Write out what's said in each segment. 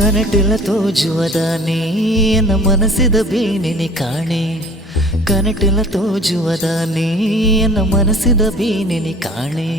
ಕನಟೆಲ ತೋಜುವದಾನೆ ಎನ್ನ ಮನಸ್ಸಿದ ಬೇನೆನೆ ಕಾಣೆ ಕನಟೆಲ ತೋಜುವದಾನೆ ಎನ್ನ ಮನಸ್ಸಿದ ಬೇನೆನೆ ಕಾಣೆ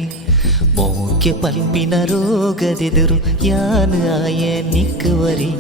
ಮೋಕೆ ಪಂಪಿನ ರೋಗದೆದುರು ಯಾನು ಆಯ ನಿಕ್ಕವರಿ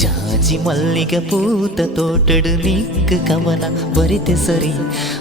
ಜಾಜಿ ಮಲ್ಲಿಗೆ ಪೂತ ತೋಟಡು ನಿಕ್ಕ ಕವನ ಬರಿತೆ ಸರಿ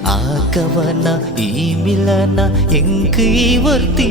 ಆ ಕವನ ಈ ಮಿಲನ ಎಂಕ ಈ ವರ್ತಿ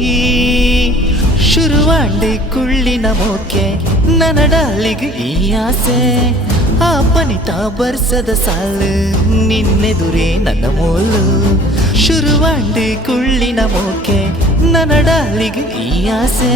ಶುರುವಾಂಡೆ ಕುಳ್ಳಿನ ಮೋಕೆ ನನ್ನ ಡಾಲಿಗೆ ಈ ಆಸೆ ಆ ಪನಿತ ಬರ್ಸದ ಸಾಲು ನಿನ್ನೆದುರೇ ನನ್ನ ಮೋಲು ಶುರುವಾಂಡೆ ಕುಳ್ಳಿನ ಮೋಕೆ ನನ್ನ ಡಾಲಿಗೆ ಈ ಆಸೆ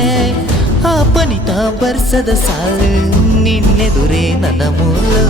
ಆ ಪನಿತ ಬರ್ಸದ ಸಾಲು ನಿನ್ನೆದುರೇ ನನ್ನ ಮೋಲು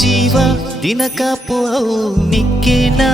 ಜೀವ ದಿನ ಕಾಪು ಅವು ನಿಕ್ಕೇನಾ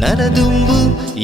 ನರದುಂಬು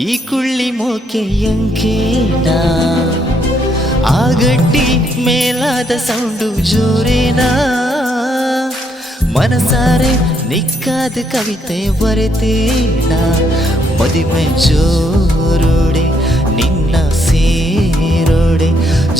ಈ ಕುಳ್ಳಿ ಮೋಕೆ ಎಂಕೇನಾ ಆ ಗಡ್ಡಿ ಮೇಲಾದ ಸೌಂಡು ಜೋರೇನಾ ಮನಸಾರೆ ನಿಕ್ಕಾದ ಕವಿತೆ ಬರೆತೇನಾ ಮದಿಮೆ ಜೋರೋಡೆ ನಿನ್ನ ಸೇರೋಡೆ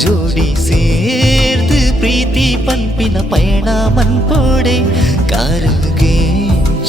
ಜೋಡಿ ಸೇರ್ದು ಪ್ರೀತಿ ಪಂಪಿನ ಪಯಣ ಮನ್ಪೋಡೆ ಕಾರುಗೆ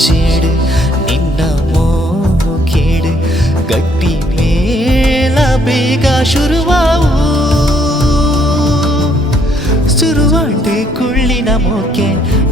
ಚೇಡು ನಿನ್ನ ಮೋಕೇಡು ಗಟ್ಟಿ ಮೇಲ ಬೇಗ ಶುರುವಾವು ಶುರುವಾಂಡೆ ಕುಳ್ಳಿನ ಮೋಕೆ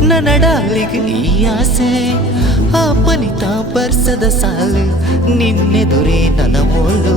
ನನ್ನ ಡಾಲಿಗೆ ಈ ಆಸೆ ಆ ಪನಿತ ಬರ್ಸದ ಸಾಲು ನಿನ್ನೆದುರೇ ನನ್ನ ಮೋಲು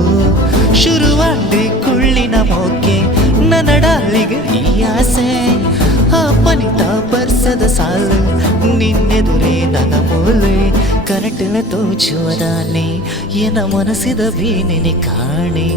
ಶುರುವಾಂಡೆ ಕುಳ್ಳಿನ ಮೋಕೆ ನನ್ನ ಡಾಲಿಗೆ ಈ ಆಸೆ ಆ ಪನಿತ ಬರ್ಸದ ಸಾಲು ನಿನ್ನೆದುರೇ ನನ್ನ ಮೋಲೆ ಕನಟೆಲ ತೋಚುವದಾನೆ ಎನ್ನ ಮನಸ್ಸಿದ ಬೇನೆನೆ ಕಾಣೆ